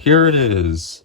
Here it is,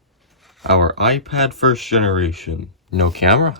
our iPad first generation. No camera.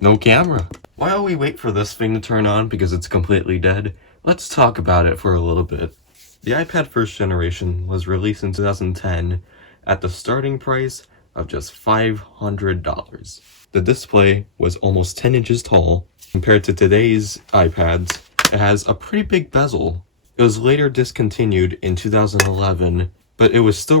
No camera. While we wait for this thing to turn on because it's completely dead, let's talk about it for a little bit. The iPad first generation was released in 2010 at the starting price of just $500. The display was almost 10 inches tall. Compared to today's iPads, it has a pretty big bezel. It was later discontinued in 2011, but it was still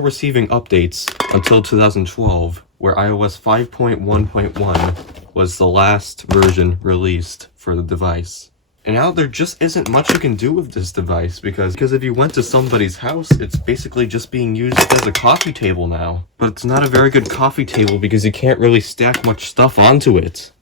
receiving updates until 2012, where iOS 5.1.1 was the last version released for the device. And now there just isn't much you can do with this device because if you went to somebody's house, it's basically just being used as a coffee table now. But it's not a very good coffee table because you can't really stack much stuff onto it.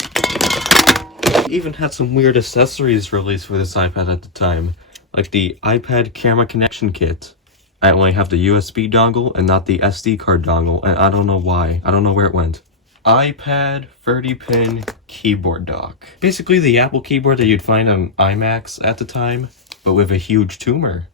It even had some weird accessories released for this iPad at the time, like the iPad camera connection kit. I only have the USB dongle and not the SD card dongle, and I don't know why. I don't know where it went. iPad 30-pin keyboard dock. Basically the Apple keyboard that you'd find on iMacs at the time, but with a huge tumor.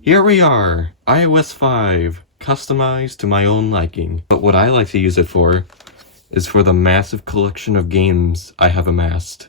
Here we are, iOS 5, customized to my own liking. But what I like to use it for is for the massive collection of games I have amassed.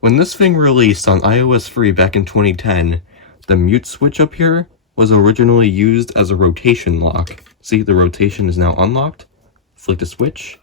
When this thing released on iOS 3 back in 2010, the mute switch up here was originally used as a rotation lock. See, the rotation is now unlocked. Flick the switch.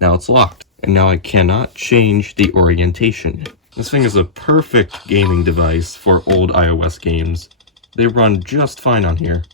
Now it's locked, and now I cannot change the orientation. This thing is a perfect gaming device for old iOS games. They run just fine on here.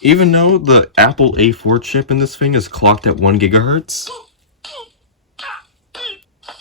Even though the Apple A4 chip in this thing is clocked at 1 GHz,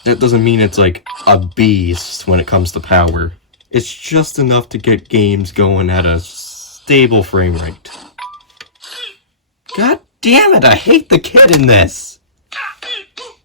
that doesn't mean it's like a beast when it comes to power. It's just enough to get games going at a stable frame rate. God damn it, I hate the kid in this!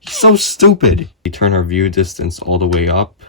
So stupid. We turn our view distance all the way up.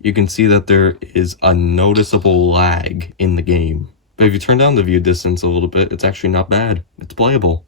You can see that there is a noticeable lag in the game. But if you turn down the view distance a little bit, it's actually not bad. It's playable.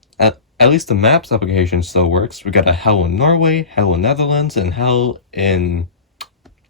At least the Maps application still works. We got a hell in Norway, hell in Netherlands, and hell in...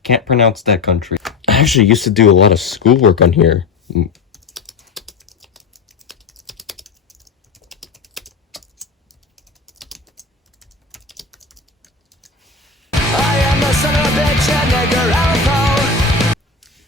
can't pronounce that country. I actually used to do a lot of schoolwork on here.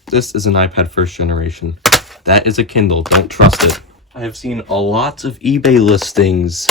This is an iPad first generation. That is a Kindle, don't trust it. I have seen a lot of eBay listings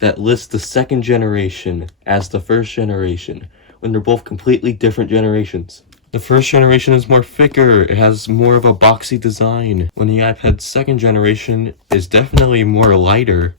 that list the second generation as the first generation, when they're both completely different generations. The first generation is more thicker, it has more of a boxy design, when the iPad second generation is definitely more lighter,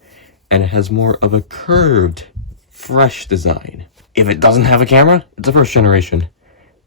and it has more of a curved, fresh design. If it doesn't have a camera, it's a first generation.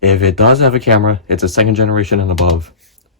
If it does have a camera, it's a second generation and above.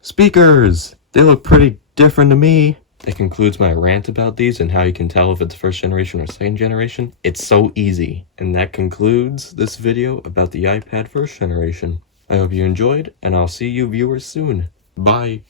Speakers! They look pretty different to me. That concludes my rant about these and how you can tell if it's first generation or second generation. It's so easy. And that concludes this video about the iPad first generation. I hope you enjoyed, and I'll see you viewers soon. Bye!